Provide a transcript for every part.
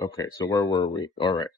Okay, so where were we? All right.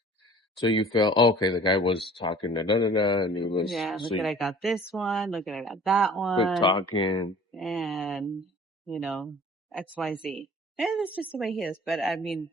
So you felt, okay, the guy was talking, da da da da, and he was, Yeah, so look at you I got this one, look at I got that quit one, talking. and XYZ. And that's just the way he is. But I mean,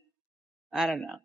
I don't know.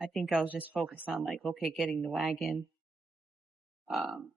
I think I was just focused on like, okay, getting the wagon. Um,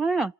I don't know.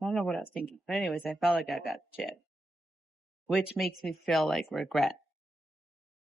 I don't know what I was thinking. But anyways, I felt like I got chipped, which makes me feel like regret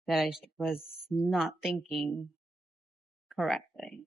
that I was not thinking correctly.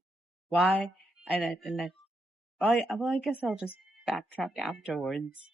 Why? I guess I'll just backtrack afterwards.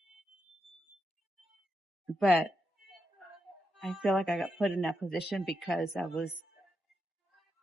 But I feel like I got put in that position because I was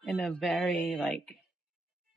in a very like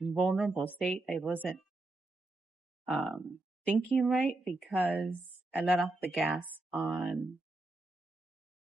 vulnerable state. I wasn't thinking right because I let off the gas on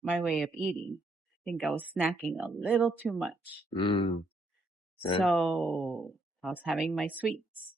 my way of eating. I think I was snacking a little too much. Okay. So I was having my sweets,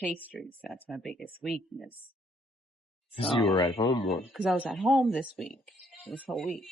pastries. That's my biggest weakness. Because you were So, at home more. because I was at home this whole week.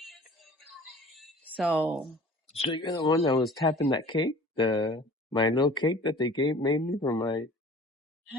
So you're the one that was tapping that cake, my little cake that they made me for my.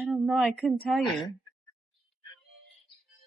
I don't know. I couldn't tell you,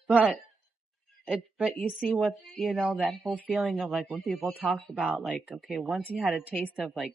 but you see what, that whole feeling of like when people talk about like, okay, once you had a taste of like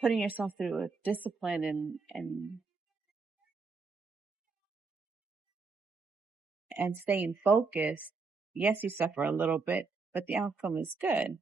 putting yourself through a discipline and staying focused, yes, you suffer a little bit, but the outcome is good.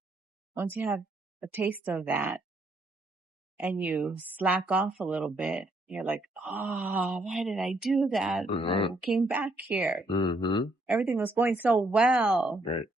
Once you have a taste of that and you slack off a little bit, you're like, oh, why did I do that? Mm-hmm. I came back here. Mm-hmm. Everything was going so well. Right.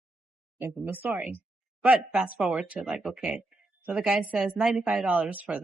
Infamous story. But fast forward to like, okay, so the guy says $95 for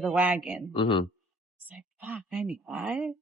the wagon. Mm-hmm. It's like, fuck, 95?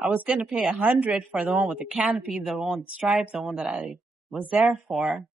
I was going to pay 100 for the one with the canopy, the one with the stripes, the one that I was there for.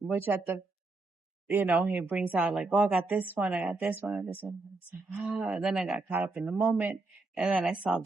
Which at the, he brings out like, oh, I got this one, I got this one, I got this one. It's like, and then I got caught up in the moment. And then I saw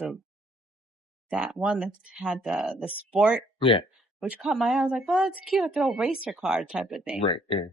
that one that had the sport. Yeah. Which caught my eye. I was like, oh, it's cute. Like a little racer car type of thing. Right. Yeah.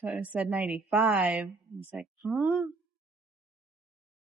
So it said 95. I was like, huh?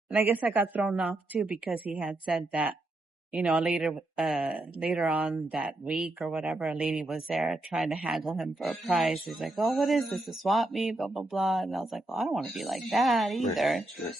And I guess I got thrown off too because he had said that, later on that week or whatever, a lady was there trying to haggle him for a price. He's like, oh, what is this? A swap meet? Blah, blah, blah. And I was like, well, I don't want to be like that either. Right.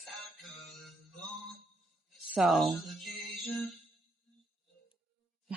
So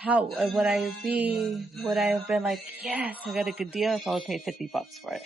would I have been like, yes, I got a good deal if I would pay $50 for it?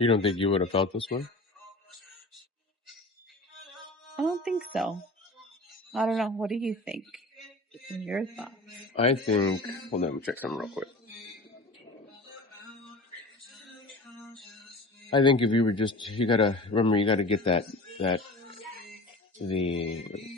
You don't think you would have felt this way? I don't think so. I don't know. What do you think? Your thoughts? I think, hold on, let me check something real quick. I think if you were you gotta get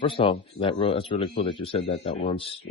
first off, that's really cool that you said that once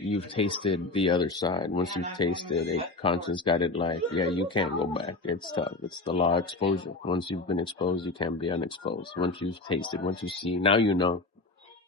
you've tasted the other side, once you've tasted a conscious guided life, yeah, you can't go back. It's tough. It's the law of exposure. Once you've been exposed, you can't be unexposed. Once you've tasted, once you see, now you know,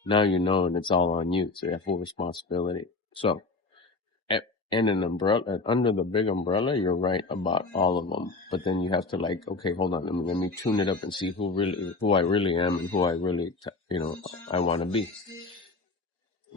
and it's all on you. So you have full responsibility. So, and an umbrella, under the big umbrella, you're right about all of them. But then you have to like, okay, hold on, let me tune it up and see who I really am and who I really, I want to be.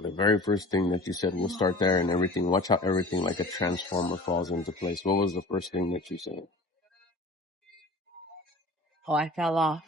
The very first thing that you said, we'll start there and everything. Watch how everything like a transformer falls into place. What was the first thing that you said? Oh, I fell off.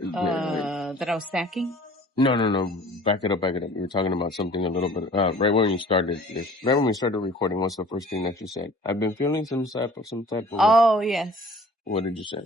Yeah, That I was snacking? No. Back it up. You were talking about something a little bit, right when you started right when we started recording. What's the first thing that you said? I've been feeling some type of Oh, yes. What did you say?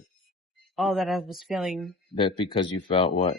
Oh, that I was feeling. That because you felt what?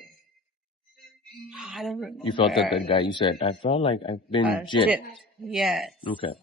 I don't remember. You felt that guy, you said, I felt like I've been gypped. Yes. Okay.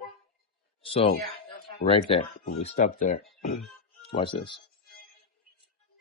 So, right there, when we stop there, watch this.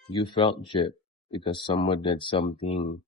You felt gypped because someone did something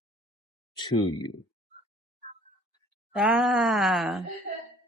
to you. Ah,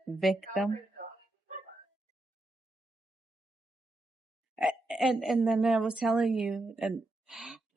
victim. And then I was telling you, and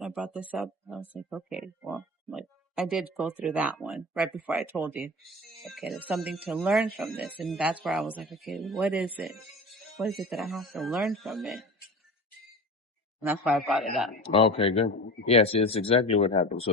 I brought this up. I was like, okay, well, like I did go through that one right before I told you, okay, there's something to learn from this. And that's where I was like, okay, what is it? What is it that I have to learn from it? And that's why I brought it up. Okay, good. Yeah, see, it's exactly what happened. So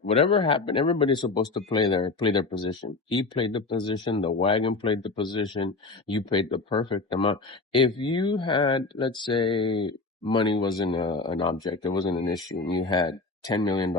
whatever happened, everybody's supposed to play their position. He played the position, the wagon played the position, you played the perfect amount. If you had, let's say, money wasn't an object, it wasn't an issue, and you had $10 million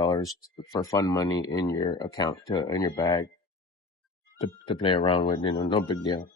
for fun money in your account, in your bag to play around with, no big deal.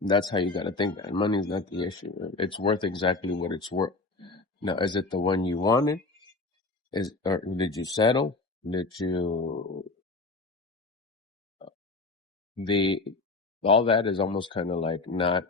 That's how you got to think that. Money is not the issue. It's worth exactly what it's worth. Now, is it the one you wanted? Or did you settle? All that is almost kind of like not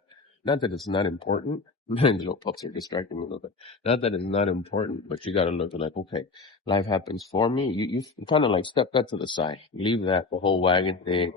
that it's not important. The little pups are distracting me a little bit. Not that it's not important, but you got to look at like, okay, life happens for me. You kind of like step that to the side, leave that the whole wagon thing,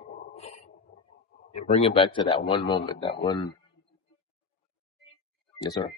and bring it back to that one moment, yes sir,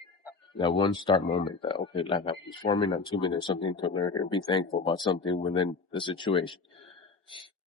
that one start moment. That okay, life happens for me, not to me. There's something to learn here. Be thankful about something within the situation.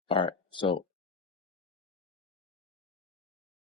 All right, so.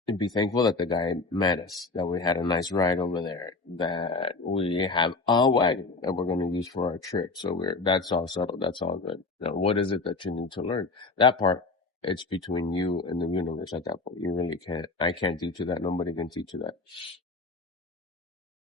And be thankful that the guy met us, that we had a nice ride over there, that we have a wagon that we're going to use for our trip. So that's all settled. That's all good. Now, what is it that you need to learn? That part, it's between you and the universe at that point. You really can't, I can't teach you that. Nobody can teach you that.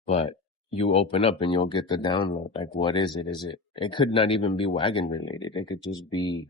But you open up and you'll get the download. Like, what is it? It could not even be wagon related. It could just be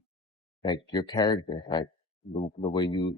like your character, like the way you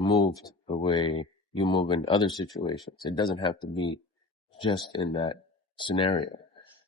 moved, the way you move in other situations. It doesn't have to be just in that scenario.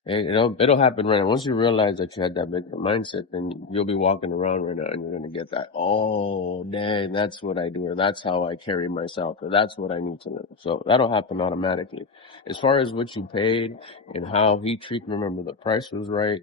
It'll happen right now. Once you realize that you had that victim mindset, then you'll be walking around right now and you're going to get that, oh, dang, that's what I do, or that's how I carry myself, or that's what I need to know. So that'll happen automatically. As far as what you paid and how he treated, remember the price was right.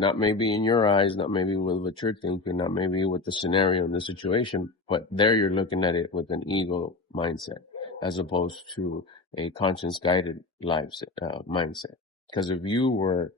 Not maybe in your eyes, not maybe with what you're thinking, not maybe with the scenario and the situation, but there you're looking at it with an ego mindset as opposed to a conscience guided mindset. Because if you were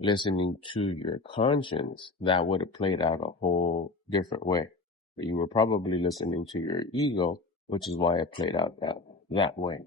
listening to your conscience, that would have played out a whole different way. But you were probably listening to your ego, which is why it played out that way.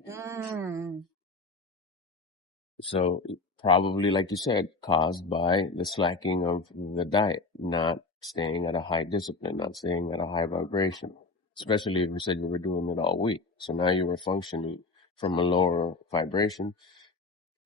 So probably, like you said, caused by the slacking of the diet, not staying at a high discipline, not staying at a high vibration, especially if you said you were doing it all week. So now you were functioning from a lower vibration.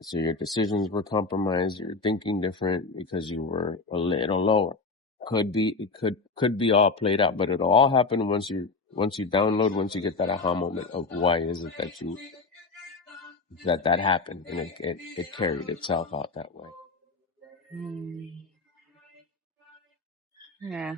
So your decisions were compromised. You're thinking different because you were a little lower. It could be all played out, but it'll all happen once you download, once you get that aha moment of why is it that happened, and it carried itself out that way. Yeah.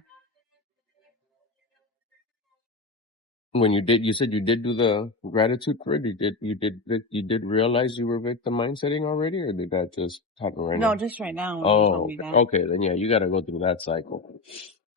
When you said you did do the gratitude card. You did realize you were victim mindsetting already, or did that just happen right now? No, just right now when you told me that. Okay, then yeah, you got to go through that cycle.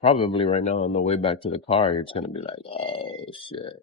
Probably right now on the way back to the car, it's gonna be like, oh shit.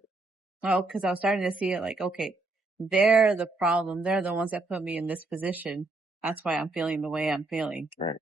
Oh, because I was starting to see it like, okay, they're the problem. They're the ones that put me in this position. That's why I'm feeling the way I'm feeling. Right.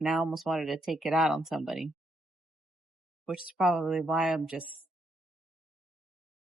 Now I almost wanted to take it out on somebody, which is probably why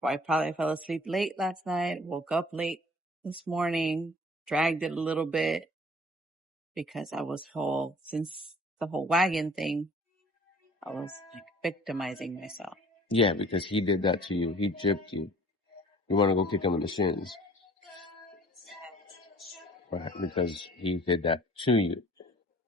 I probably fell asleep late last night, woke up late this morning, dragged it a little bit because I was since the whole wagon thing, I was like victimizing myself. Yeah, because he did that to you. He gypped you. You want to go kick him in the shins. Right, because he did that to you.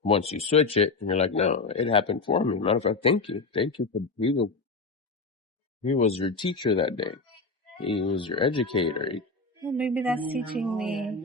Once you switch it, and you're like, no, it happened for me. Matter of fact, thank you for he was your teacher that day. He was your educator. Well, maybe that's teaching me.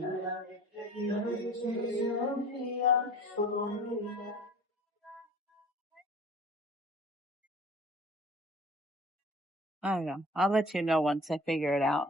I don't know. I'll let you know once I figure it out.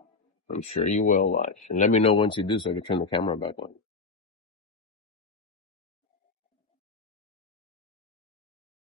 I'm sure you will, watch. And let me know once you do so I can turn the camera back on.